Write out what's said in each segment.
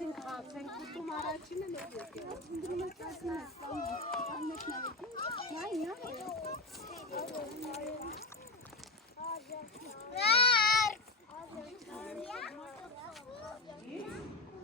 Եկեցինք խաղացենք, ուտում առաջինը մեկ եկել։ Ընդրում եք ասում ես, ամենեք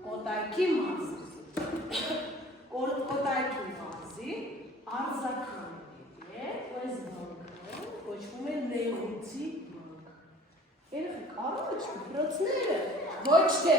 Կոտայքի մարզի, կոտայքի մարզի արձականեր է, այս բանկը կոչվում է նեղուցի բանկ։ Երեխեք, առաջ դպրոցները ոչ թե,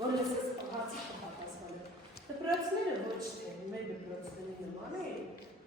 որ լսես հացի կհատասվան է, դպրոցները ոչ թե մեր դպրոցների նման է,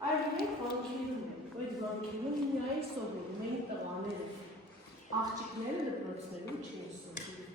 այլ մեկ բանկերում են, այդ բանկերում միայն սովորում էին տղաները, աղջիկները դպրոցներում չեն սովորում,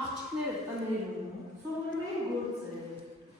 աղջիկները տներում սովորում էին գործել,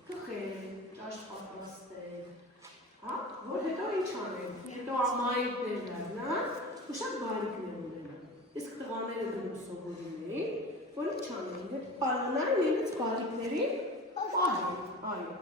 թխել, ճաշ պատրաստել, որ հետո ինչ անեն, հետո ամայիկներ դառնան, ու շատ բարիքներ ունենան, իսկ տղաները դնում սովորում էին, որ ինչ անեն, պարանային իրենց բարիքներին պահեն, այո,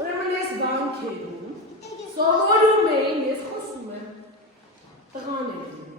ուրեմն ես բանկերում սովորում էին, ես խոսում եմ, տղաներում,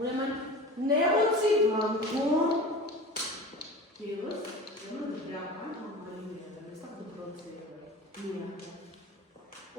ուրեմն նեղուցի բանկում Եվս, դրական համալիներ, այստեղ դպրոցներ միակ։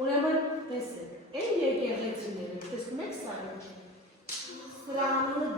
Ուրեմն, տեսեք, այն եկեղեցիները, տեսնում եք սարը, սրա անունը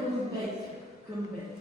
գմբեթ,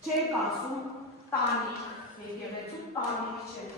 չեք ասում տանիք, եկեղեցու տանիք չեք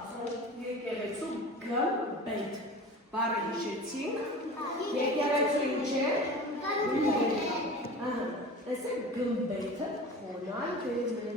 ասում եկեղեցու գմբեթ, բարը հիշեցինք, եկեղեցու ինչ է, տեսեք գմբեթը խոնար բել է,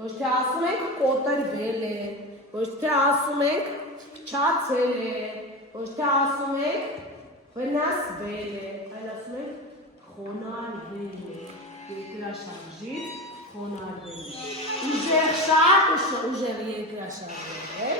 ոչ թե ասում ենք կոտրվել է, ոչ թե ասում ենք չացել է, ոչ թե ասում ենք վնասվել է, այլ ասում ենք խոնարհվել է, երկրաշարժից խոնարհվել է, ուժեղ շատ ուժեղ երկրաշարժել է,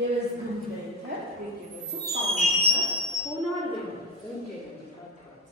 և այս գմբեթը, եկեղեցու տանիքը խոնարհվել է, ընկել է կտրած,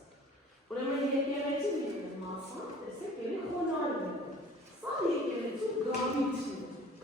ուրեմն եկեղեցին մասան, տեսեք, ելի խոնարհվել է, սա եկեղեցու գավիթն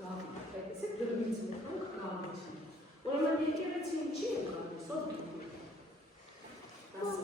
է, տեսեք, դրվիցն է, գավիթն է, ուրեմն եկեղեցին չի է գալիս, ով դուք եք։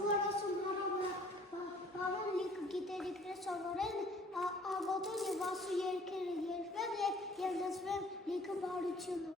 Որ ասում հարավը լիք գիտելիքներ սովորեն, աղոտեն և ասու երկերը երբեն և լսվեն լիքը բարությունը։